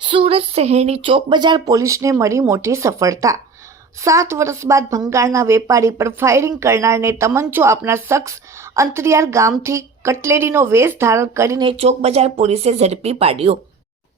સુરત શહેરની ચોક બજાર પોલીસને મળી મોટી સફળતા। 7 વર્ષ બાદ ભંગારના વેપારી પર ફાયરિંગ કરનારને તમંચો આપનાર શખ્સ અંતરિયાળ ગામથી કટલેરીનો વેશ ધારણ કરીને ચોક બજાર પોલીસે ઝડપી પાડ્યો।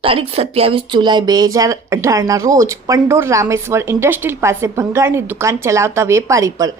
તારીખ 27 જુલાઈ 2018ના રોજ પંડોર રામેશ્વર ઇન્ડસ્ટ્રીયલ પાસે ભંગારની દુકાન ચલાવતા વેપારી પર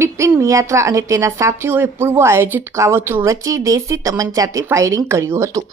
બિપિન મિયાત્રા અને તેના સાથીઓએ પૂર્વ આયોજિત કાવતરું રચી દેશી તમંચાથી ફાયરિંગ કર્યું હતું।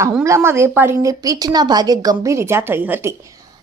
આ હુમલામાં વેપારીને પીઠના ભાગે ગંભીર ઇજા થઈ હતી।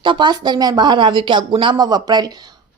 તપાસ દરમિયાન બહાર આવ્યું કે આ ગુનામાં વપરાયેલ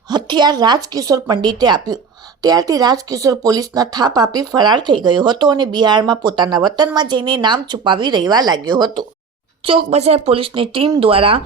હથિયાર રાજકિશોર પંડિતે આપ્યું। ત્યારથી રાજકિશોર પોલીસના થાપ આપી ફરાર થઈ ગયો હતો અને બિહારમાં પોતાના વતનમાં જઈને નામ છુપાવી રહેવા લાગ્યો હતો। ચોક બજાર પોલીસની ટીમ દ્વારા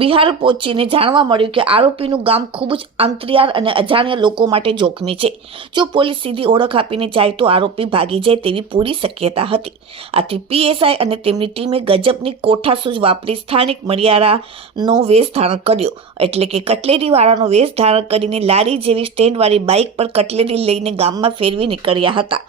બિહાર પહોંચીને જાણવા મળ્યું કે આરોપીનું ગામ ખૂબ જ અંતરિયાળ અને અજાણ્યા લોકો માટે જોખમી છે। જો પોલીસ સીધી ઓળખ આપીને જાય તો આરોપી ભાગી જાય તેવી પૂરી શક્યતા હતી। આથી પીએસઆઈ અને તેમની ટીમે ગજબની કોઠાસૂઝ વાપરી સ્થાનિક મરિયાળાનો વેશ ધારણ કર્યો, એટલે કે કટલેરીવાળાનો વેશ ધારણ કરીને લારી જેવી સ્ટેન્ડવાળી બાઇક પર કટલેરી લઈને ગામમાં ફેરવી નીકળ્યા હતા।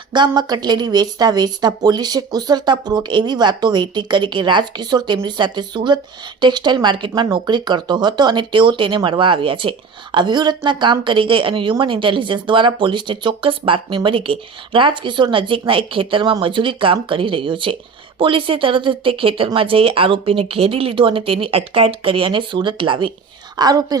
ગામમાં કટલેરી વેચતા પોલીસે કુશળતાપૂર્વક એવી વાતો વહેતી કરી કે રાજકિશોર તેમની સાથે સુરત ટેક્સટાઇલ માર્કેટમાં નોકરી કરતો હતો અને તેઓ તેને મળવા આવ્યા છે। આ વ્યૂહરચના કામ કરી ગઈ અને હ્યુમન ઇન્ટેલિજન્સ દ્વારા પોલીસને ચોક્કસ બાતમી મળી કે રાજકિશોર નજીકના એક ખેતરમાં મજૂરી કામ કરી રહ્યો છે। પોલીસે તરત જ તે ખેતરમાં જઈ આરોપીને ઘેરી લીધો અને તેની અટકાયત કરી અને સુરત લાવી। આરોપી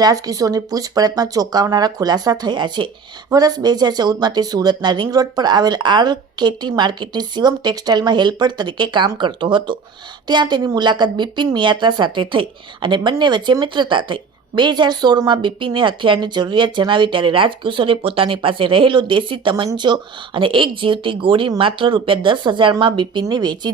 રાજકિશોરની પૂછપરછમાં ચોંકાવનારા ખુલાસા થયા છે। વર્ષ 2014માં તે સુરતના રિંગ રોડ પર આવેલ આરકેટી માર્કેટની શિવમ ટેક્સટાઇલમાં હેલ્પર તરીકે કામ કરતો હતો। ત્યાં તેની મુલાકાત બિપિન મિયાત્રા સાથે થઈ અને બંને વચ્ચે મિત્રતા થઈ। 2016માં બિપિને હથિયારની જરૂરિયાત જણાવી ત્યારે રાજકિશોરે પોતાની પાસે રહેલો દેશી તમંચો અને એક જીવતી ગોળી માત્ર ₹10,000માં બિપિનને વેચી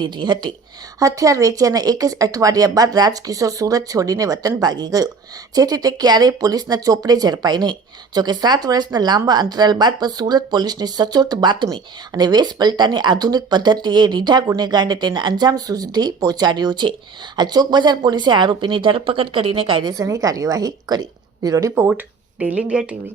દીધી હતી। હથિયાર વેચ્યાના એક જ અઠવાડિયા બાદ રાજકિશોર સુરત છોડીને વતન ભાગી ગયો, જેથી તે ક્યારેય પોલીસના ચોપડે ઝડપાઈ નહીં। જોકે 7 વર્ષના લાંબા અંતરાલ બાદ પણ સુરત પોલીસની સચોટ બાતમી અને વેશ પલટાની આધુનિક પદ્ધતિએ રીઢા ગુનેગારને તેના અંજામ સુધી પહોંચાડ્યો છે। આ ચોક બજાર પોલીસે આરોપીની ધરપકડ કરીને કાયદેસરની કાર્યવાહી કરી। Bureau report, daily India TV.